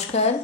নমস্কার।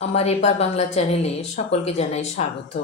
আমার এপার বাংলা চ্যানেলে সকলকে জানাই স্বাগত।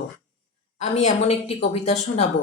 আমি এমন একটি কবিতা শোনাবো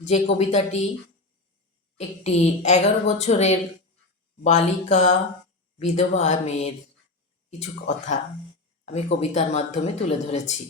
যে কবিতাটি একটি 11 বছরের বালিকা বিধবা মেয়ের কিছু কথা আমি কবিতার মাধ্যমে তুলে ধরেছি।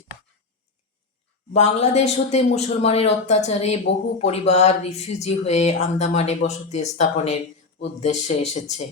বাংলাদেশ হতে মুসলমানের অত্যাচারে বহু পরিবার রিফিউজি হয়ে আন্দামানে বসতি স্থাপনের উদ্দেশ্যে এসেছে।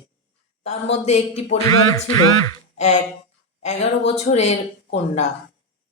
তার মধ্যে একটি পরিবারে ছিল এক 11 বছরের কন্যা,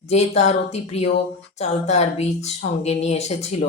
যে তার অতি প্রিয় চালতার বীজ সঙ্গে নিয়ে এসেছিল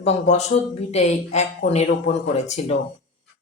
এবং বসত ভিটেই এক কোণে রোপণ করেছিল,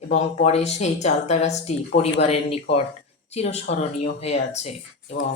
এবং পরে সেই চালতা গাছটি পরিবারের নিকট চিরস্মরণীয় হয়ে আছে এবং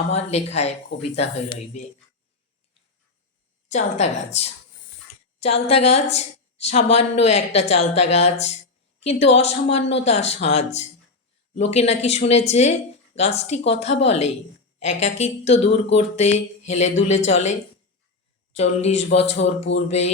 আমার লেখায় কবিতা হয়ে রইবে। চালতা গাছ। চালতা গাছ সামান্য একটা চালতা গাছ, কিন্তু অসামান্য তার সাজ। লোকে নাকি শুনেছে গাছটি কথা বলে, একাকিত্ব দূর করতে হেলে দুলে চলে। 40 বছর পূর্বে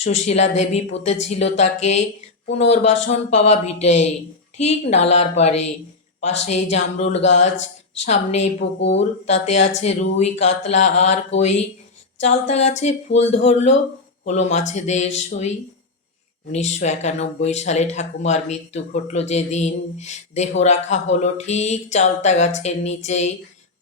সুশীলা দেবী পুঁতেছিল তাকে পুনর্বাসন পাওয়া ভিটে, ঠিক নালার পাড়ে। পাশেই জামরুল গাছ, সামনেই পুকুর, তাতে আছে রুই, কাতলা আর কই। চালতা গাছে ফুল ধরল, হলো মাছেদের সই। 1991 সালে ঠাকুমার মৃত্যু ঘটল যেদিন, দেহ রাখা হলো ঠিক চালতা গাছের নিচে।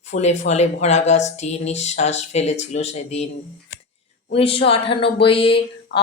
ফুলে ফলে ভরা গাছটি নিঃশ্বাস ফেলেছিল সেদিন। 1998-এ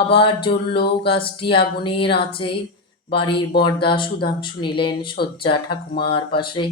আবার জ্বলল গাছটি আগুনের আঁচে। বাড়ির বরদা সুধাংশু নিলেন শয্যা ঠাকুমার পাশে।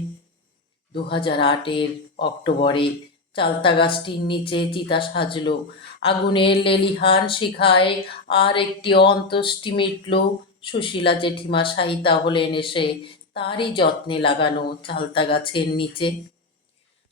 2008-এর অক্টোবরে চালতা গাছটির নিচে চিতা সাজল, আগুনের লেলিহান শিখায় আর একটি অন্ত্যেষ্টি মিটল। সুশীলা জেঠিমা শায়িতা হলেন এসে তারই যত্নে লাগানো চালতা গাছের নিচে।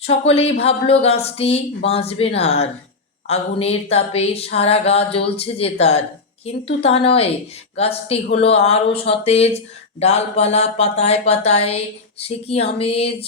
সকলেই ভাবল গাছটি বাঁচবে না আর, আগুনের তাপে সারা গা জ্বলছে যে তার। কিন্তু তা নয়, গাছটি হলো আরও সতেজ, ডালপালা পাতায় পাতায়, সে কি আমেজ!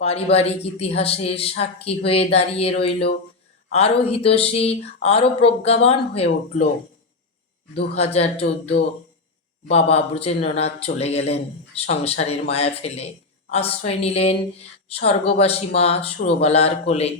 পারিবারিক ইতিহাসের সাক্ষী হয়ে দাঁড়িয়ে রইল, আরও হিতৈষী, আরও প্রজ্ঞাবান হয়ে উঠল। 2014 বাবা ব্রজেন্দ্রনাথ চলে গেলেন সংসারের মায়া ফেলে, আশ্রয় নিলেন স্বর্গবাসী মা সুরবালার কোলে।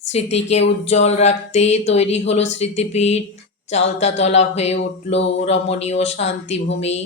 স্মৃতিকে উজ্জ্বল রাখতে তৈরি হলো স্মৃতিপীঠ, চালতাতলা হয়ে উঠল রমণীয় শান্তিভূমি।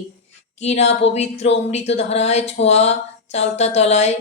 কি না পবিত্র অমৃতধারায় ছোঁয়া চালতাতলায়,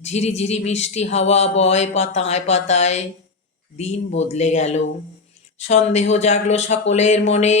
ঝিরিঝিরি মিষ্টি হাওয়া বয় পাতায় পাতায়। দিন বদলে গেল, সন্দেহ জাগলো সকলের মনে,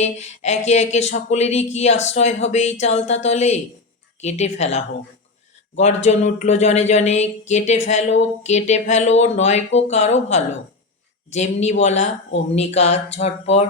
একে একে সকলেরই কি আশ্রয় হবে এই চালতাতলে? কেটে ফেলা হোক। গর্জন উঠল জনে জনে, কেটে ফেলো, কেটে ফেলো, নয়কো কারো ভালো। যেমনি বলা অমনি কাজ ঝটপট,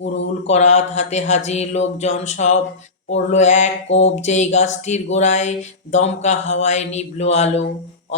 কুড়ুল করাত হাতে হাজির লোকজন সব। পড়ল এক কোপ যেই গাছটির গোড়ায়, দমকা হাওয়ায় নিভল আলো,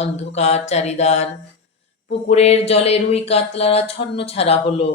অন্ধকার চারিদার। পুকুরের জলে রুই কাতলারা ছন্ন ছাড়া হলো,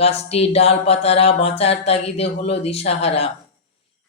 গাছটির ডাল পাতারা বাঁচার তাগিদে হলো দিশাহারা।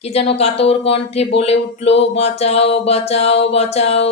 কে যেন কাতর কণ্ঠে বলে উঠল, বাঁচাও বাঁচাও বাঁচাও।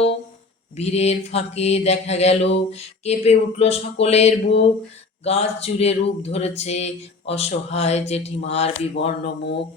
ভিড়ের ফাঁকে দেখা গেল কেঁপে উঠল সকলের বুক, গাছ জুড়ে রূপ ধরেছে অসহায় জেঠিমার বিবর্ণ মুখ।